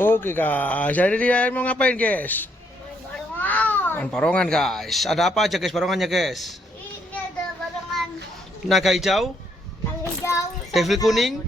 Oke guys, jadi dia mau ngapain guys? Main barongan guys. Ada apa aja guys barongannya guys? Ini ada barongan Naga hijau, naga hijau, devil kuning,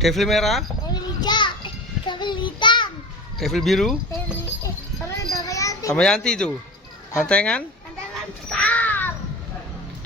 devil merah, devil hijau, devil hitam, devil biru, Damayanti, Damayanti itu. Bantengan, bantangan besar,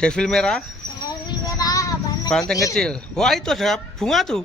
devil merah, devil merah, banteng kecil. Wah itu ada bunga tuh.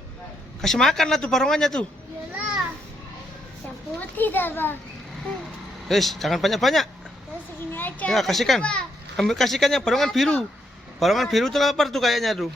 Kasih makan lah tuh barongannya tuh. Iyalah, yang putih dah bang. Guys, jangan banyak-banyak. Terus segini aja. Ya kasihkan. Ambil kasihkan yang barongan biru. Barongan biru tuh lapar tuh kayaknya tuh.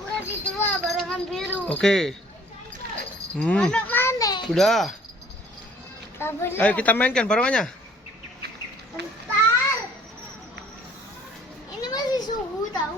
Udah di dua barongan biru. Oke. Anak mana? Udah. Tak boleh. Ayo kita mainkan barongannya. Bentar. Ini masih suhu tahu.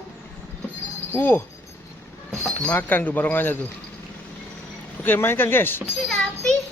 Makan tuh barongannya tuh. Oke, mainkan guys. Sudah habis.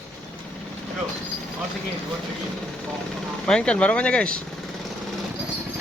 Mainkan barongannya guys.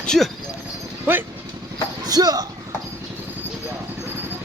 Syah. Woi. Syah.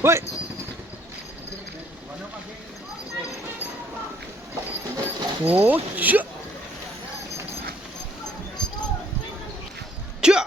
Woi. Oh, syah. Syah.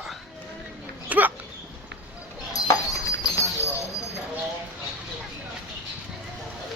Syah.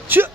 Syah.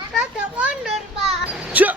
Ada mundur pak. Syah.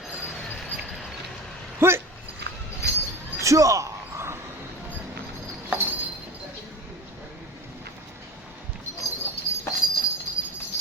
Woi. Syah.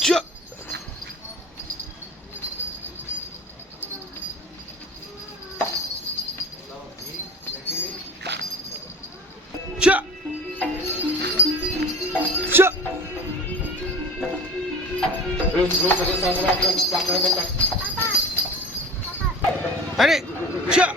Syah. Syah. Syah. Adik, syah.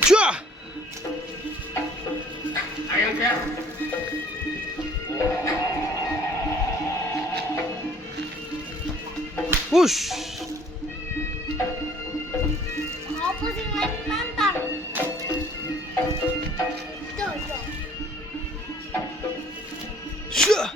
Syah. Wush. Apa sih main nantang? Tuh. Syah.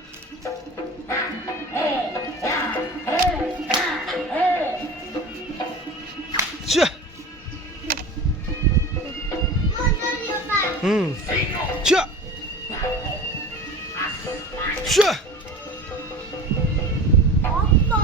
Syah. Mundur ya pak. Syah. Syah. Apa?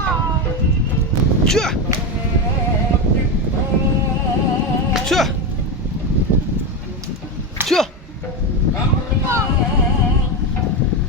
Syah. Syah. Syah.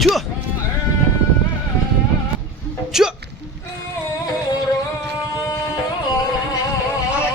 Syah. Syah.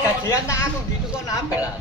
Gajian tak aku gitu kok napel lah.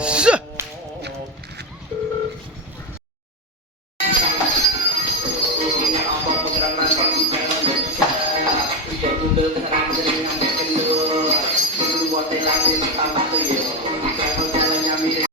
Syah.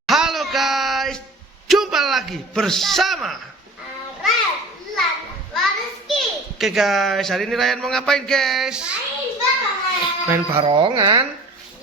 Halo guys, jumpa lagi bersama. Lan Rizky. Oke guys, hari ini Ryan mau ngapain guys? Main barongan. Main barongan.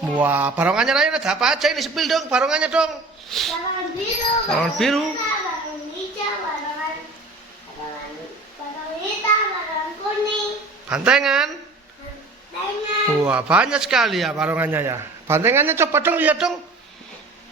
Wah, barongannya Ryan ada apa aja ini? Spill dong barongannya dong. Barongan biru. Barongan biru. Barongan hijau. Barongan hitam. Barongan kuning. Bantengan. Dengan Wah, banyak sekali ya barongannya ya. Bantengannya coba dong lihat dong.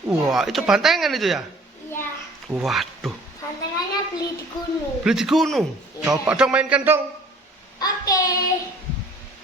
Wah, itu bantengan itu ya. ya Waduh, bantengannya beli di gunung. beli di gunung. Coba dong mainkan dong. Oke.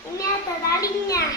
Ini ada talinya.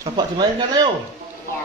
Coba dimainkan ayo. Ya.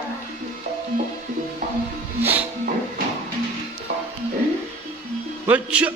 Wajah.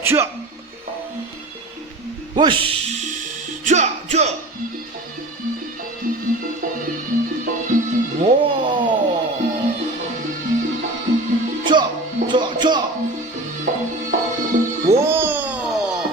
Ja. Wush. Ja, ja. Wow. Ja, ja, ja. Wow.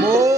Wow.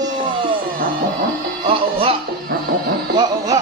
Ha. Wow, ha.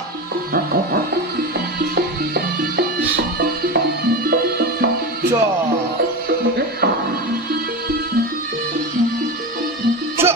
Ja. Ja.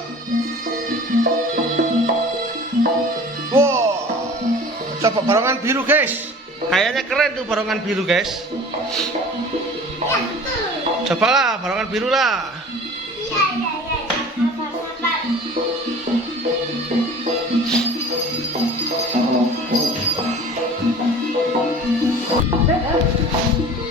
Coba barongan biru guys. Kayaknya keren tuh barongan biru guys. Cobalah barongan biru lah. Iya. Sabar.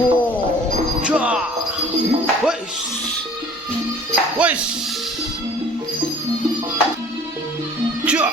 Wow, ja, weis, weis, ja,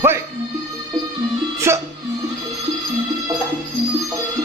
hei, ja,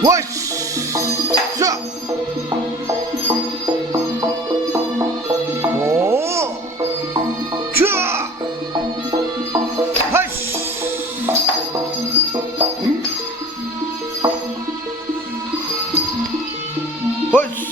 weis, ja, oh, ja, hei. Push.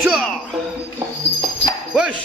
Ja. Push.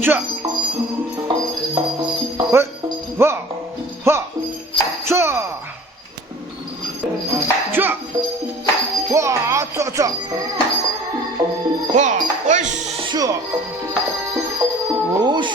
Ja. Hey. Ha. Ha. Ja. Ja. Wah, ja. Wah, push. Push.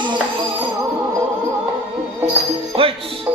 Push.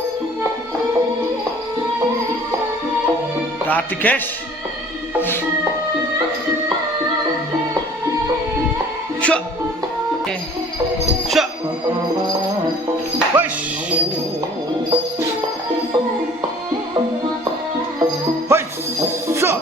Hati guys. Shot. Shot. Push. Push. Shot.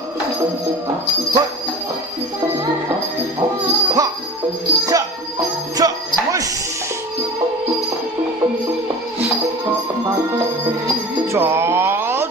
Push. Ha. Shot. Shot. Push. Shot.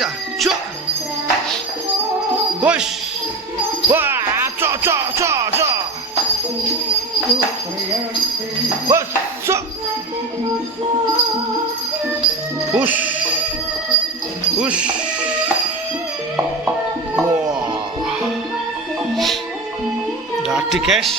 Ya, cok. Push. Wah, cok. Push, cok. Push. Wah. Jadi guys.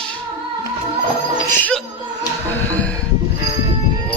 Shut.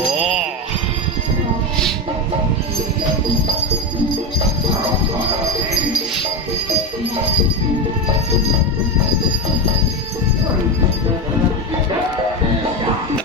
Oh.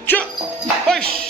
Cuk, push.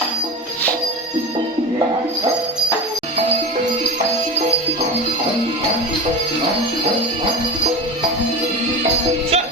Cuk.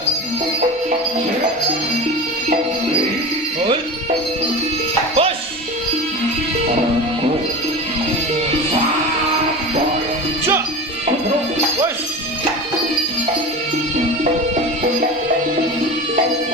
Oi. Push. Cuk. Push.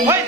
Fight.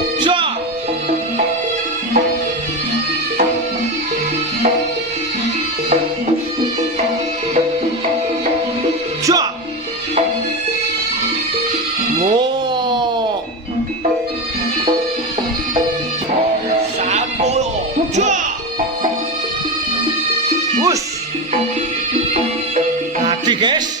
Hati guys.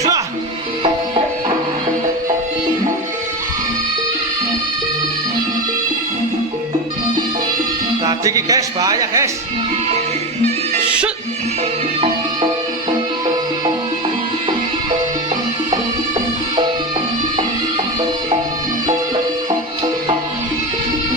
Sah. Hati guys, bahaya guys. Shoot.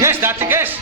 Guys, hati guys.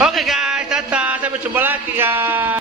Oke guys, dadah, sampai jumpa lagi guys.